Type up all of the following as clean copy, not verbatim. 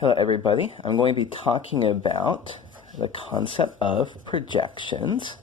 Hello everybody, I'm going to be talking about the concept of projections.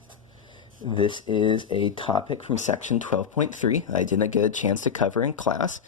This is a topic from section 12.3 I didn't get a chance to cover in class,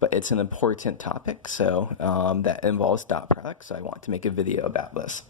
but it's an important topic, so that involves dot products, so I want to make a video about this.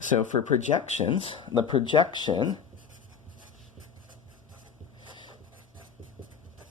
So for projections, the projection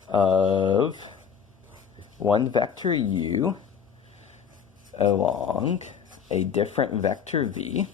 of one vector u along a different vector v.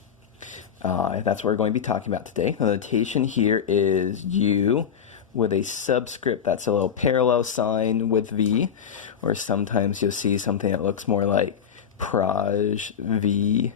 That's what we're going to be talking about today. The notation here is u with a subscript that's a little parallel sign with v, or sometimes you'll see something that looks more like proj v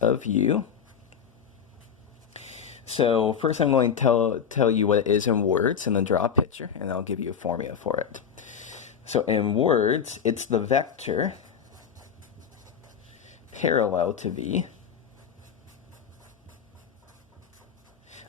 of u. So first I'm going to tell you what it is in words and then draw a picture, and I'll give you a formula for it. So in words, it's the vector parallel to v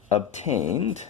obtained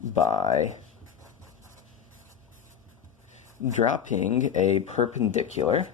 by dropping a perpendicular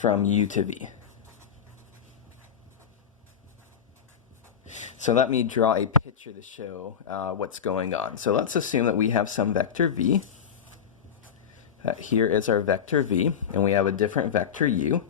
from u to v. So let me draw a picture to show what's going on. So let's assume that we have some vector v. Here is our vector v, and we have a different vector u.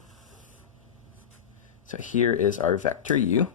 So here is our vector u.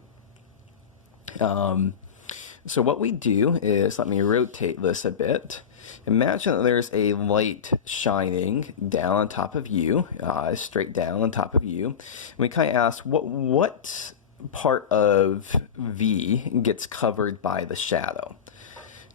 So what we do is, let me rotate this a bit. Imagine that there's a light shining down on top of u, straight down on top of u. And we kind of ask, what part of v gets covered by the shadow?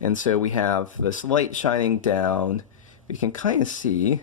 And so we have this light shining down. We can kind of see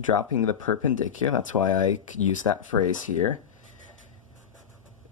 dropping the perpendicular, that's why I use that phrase here,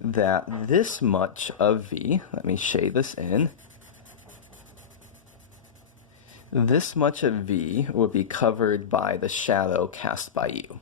that this much of v, let me shade this in, this much of v would be covered by the shadow cast by u.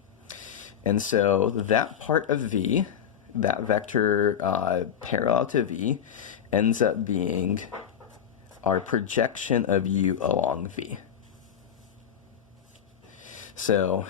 And so that part of v, that vector parallel to v, ends up being our projection of u along v. So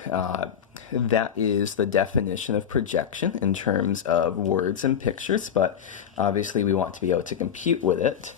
that is the definition of projection in terms of words and pictures, but obviously we want to be able to compute with it.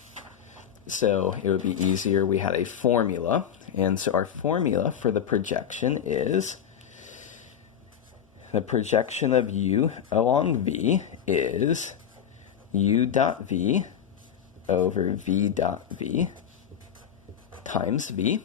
So it would be easier, we had a formula, and so our formula for the projection is the projection of u along v is u dot v over v dot v times v.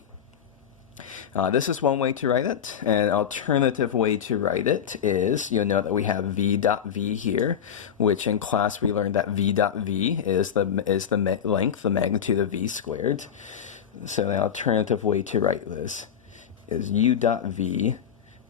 This is one way to write it. An alternative way to write it is, you'll note that we have v dot v here, which in class we learned that v dot v is the length, the magnitude of v squared. So the alternative way to write this is u dot v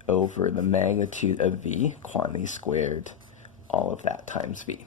over the magnitude of v, quantity squared, all of that times v.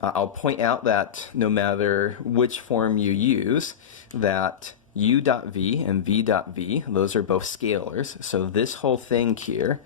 I'll point out that no matter which form you use, that u dot v and v dot v, those are both scalars. So this whole thing here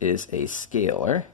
is a scalar.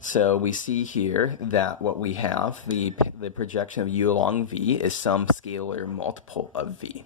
So we see here that what we have, the projection of u along v, is some scalar multiple of v.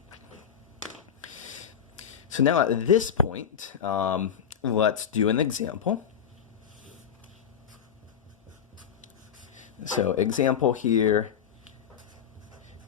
So now at this point, let's do an example. So example here,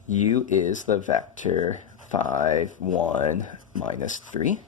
u is the vector 5, 1, minus 3,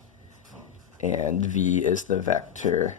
and v is the vector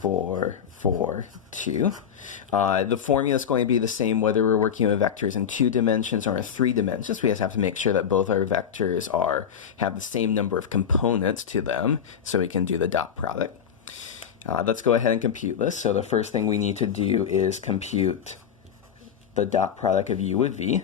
4, 4, 2. The formula is going to be the same whether we're working with vectors in 2 dimensions or in 3 dimensions. We just have to make sure that both our vectors have the same number of components to them, so we can do the dot product. Let's go ahead and compute this. So the first thing we need to do is compute the dot product of u with v.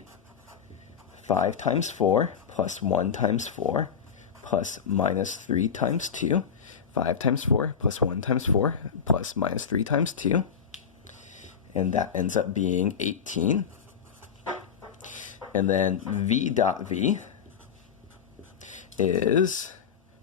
5 times 4 plus 1 times 4 plus minus 3 times 2. 5 times 4 plus 1 times 4 plus minus 3 times 2. And that ends up being 18. And then v dot v is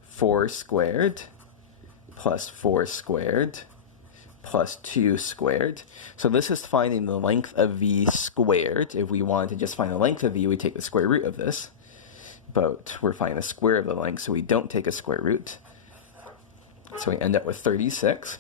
4 squared plus 4 squared plus 2 squared. So this is finding the length of v squared. If we wanted to just find the length of v, we take the square root of this. But we're finding the square of the length, so we don't take a square root. So we end up with 36.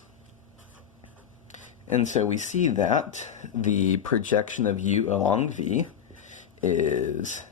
And so we see that the projection of u along v is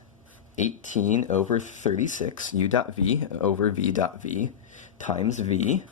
18 over 36, u dot v over v dot v times v,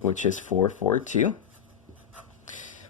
which is 442.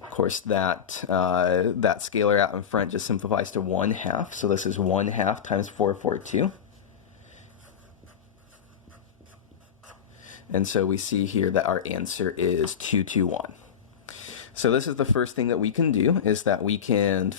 Of course, that scalar out in front just simplifies to 1/2, so this is 1/2 times 442. And so we see here that our answer is 221. So this is the first thing that we can do, is that we can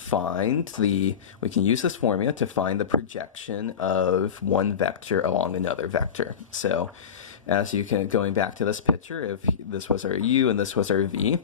use this formula to find the projection of one vector along another vector. So as you can, going back to this picture, if this was our u and this was our v,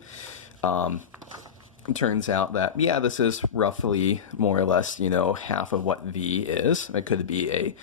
it turns out that, yeah, this is roughly more or less, half of what v is. It could be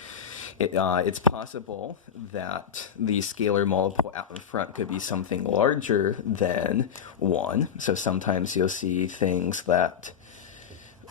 it's possible that the scalar multiple out in front could be something larger than 1. So sometimes you'll see things that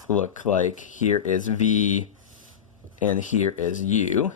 look like here is v and here is u.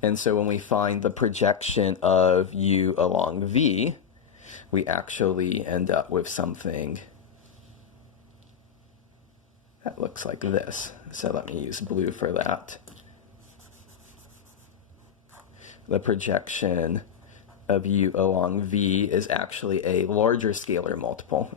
And so when we find the projection of u along v, we actually end up with something that looks like this. So let me use blue for that. The projection of u along v is actually a larger scalar multiple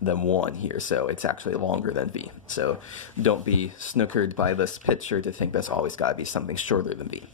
than 1 here, so it's actually longer than v. So don't be snookered by this picture to think that's always got to be something shorter than v.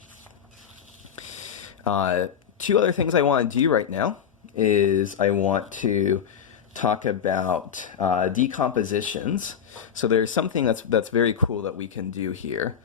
Two other things I want to do right now is I want to talk about decompositions. So there's something that's very cool that we can do here,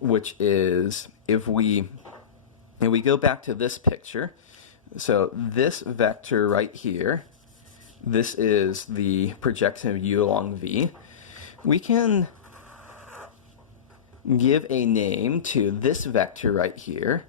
which is if we go back to this picture, so this vector right here, this is the projection of u along v. We can give a name to this vector right here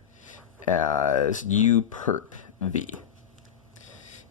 as u perp v.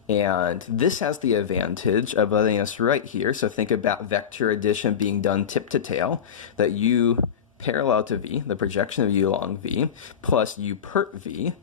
And this has the advantage of letting us right here, so think about vector addition being done tip to tail, that u parallel to v, the projection of u along v, plus u perp v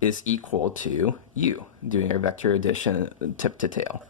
is equal to u, doing our vector addition tip to tail.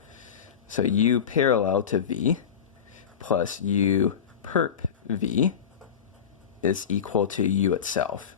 So u parallel to v plus u perp v is equal to u itself.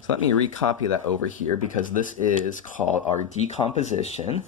So let me recopy that over here, because this is called our decomposition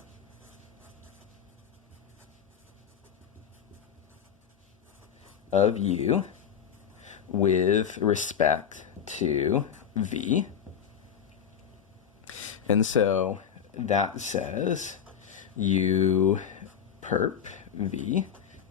of u with respect to v. And so that says u perp v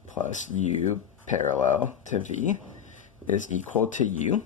plus u parallel to v is equal to u.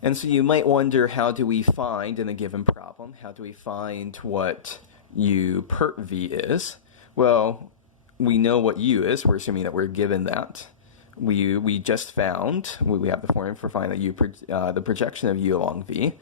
And so you might wonder, how do we find, in a given problem, how do we find what u perp v is? Well, we know what u is. We're assuming that we're given that. We just found, we have the formula for finding the projection of u along v.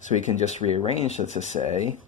So we can just rearrange this to say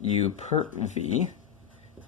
u perp v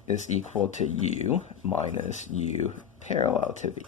is equal to u minus u parallel to v.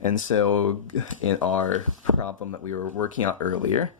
And so in our problem that we were working out earlier,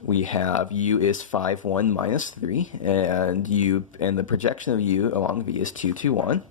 we have u is 5, 1 minus 3, and the projection of u along v is 2, 2, 1.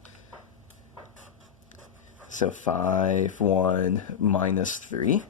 So 5, 1 minus 3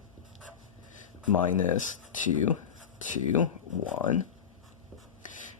minus 2, 2, 1.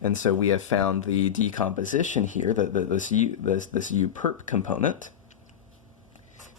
And so we have found the decomposition here, that this u perp component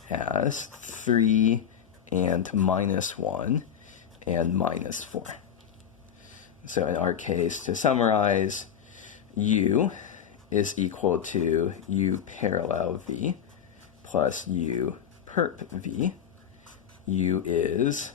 has 3 and minus 1 and minus 4. So in our case, to summarize, u is equal to u parallel v plus u perp v. U is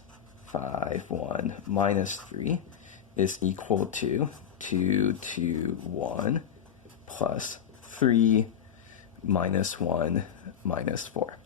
5, 1 minus 3 is equal to 2, 2, 1 plus 3 minus 1 minus 4.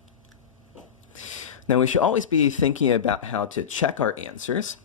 Now we should always be thinking about how to check our answers.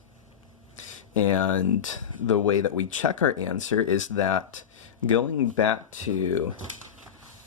And the way that we check our answer is that going back to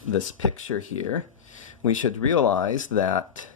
this picture here, we should realize that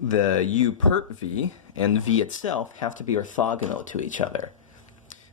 the u perp v and v itself have to be orthogonal to each other.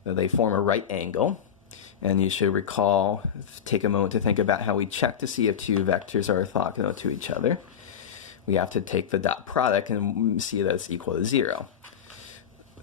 They form a right angle, and you should recall, take a moment to think about how we check to see if two vectors are orthogonal to each other. We have to take the dot product and see that it's equal to 0.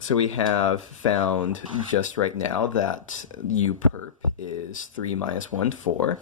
So we have found just right now that u perp is 3 minus 1, 4.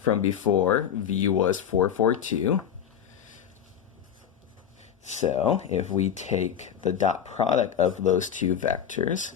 From before, v was 4, 4, 2. So if we take the dot product of those two vectors,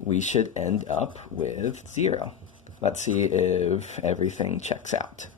we should end up with 0. Let's see if everything checks out.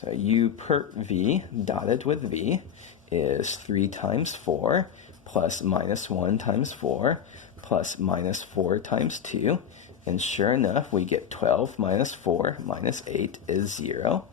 So u perp v dotted with v is 3 times 4 plus minus 1 times 4 plus minus 4 times 2. And sure enough, we get 12 minus 4 minus 8 is 0.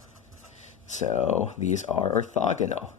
So these are orthogonal.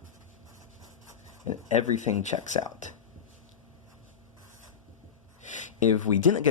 And everything checks out. If we didn't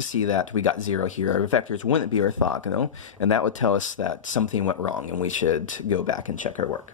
see that we got 0 here, our vectors wouldn't be orthogonal, and that would tell us that something went wrong and we should go back and check our work.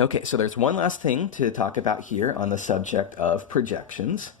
Okay, so there's one last thing to talk about here on the subject of projections,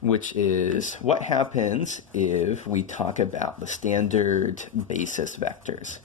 which is what happens if we talk about the standard basis vectors.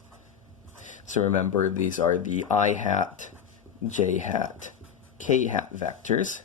So remember, these are the I hat, j hat, k hat vectors.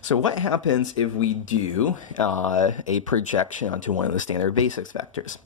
So what happens if we do a projection onto one of the standard basis vectors?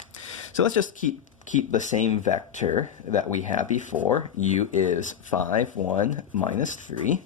So let's just keep the same vector that we had before. U is 5, 1, minus 3.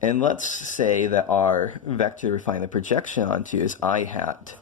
And let's say that our vector we find the projection onto is I hat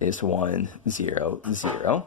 is 1, 0, 0.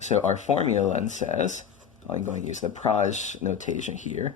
So our formula then says, I'm going to use the proj notation here.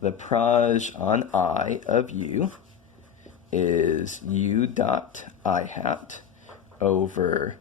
The proj on I of u is u dot I hat over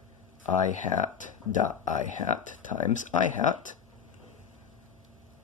I hat dot I hat times I hat.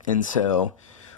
And so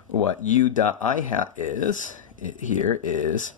what u dot I hat is, here is,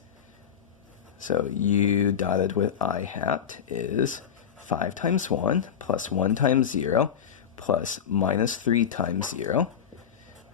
so u dotted with I hat is 5 times 1 plus 1 times 0 plus minus 3 times 0.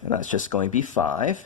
And that's just going to be 5.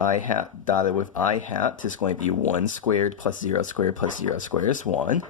I hat dotted with I hat is going to be 1 squared plus 0 squared plus 0 squared is 1.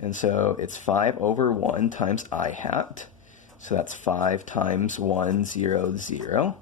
And so it's 5 over 1 times I hat. So that's 5 times 1, 0, 0.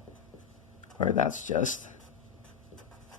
Or that's just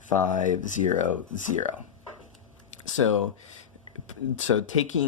5, 0, 0. So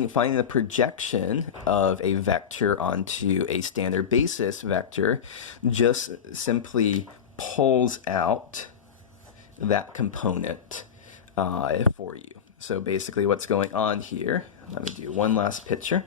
finding the projection of a vector onto a standard basis vector just simply pulls out that component for you. So basically what's going on here, let me do one last picture,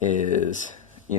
is,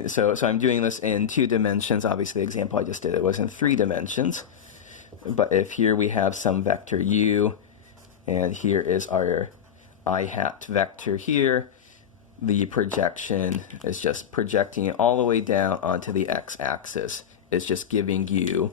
so I'm doing this in 2 dimensions. Obviously the example I just did, it was in 3 dimensions. But if here we have some vector u, and here is our I hat vector here, the projection is just projecting it all the way down onto the x-axis. It's just giving you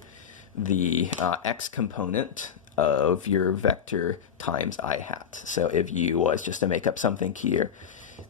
the x component of your vector times I hat. So if u was, just to make up something here,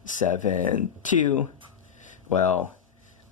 7, 2, well,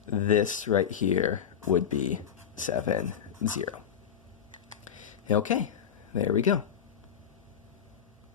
this right here would be 7, 0. Okay, there we go.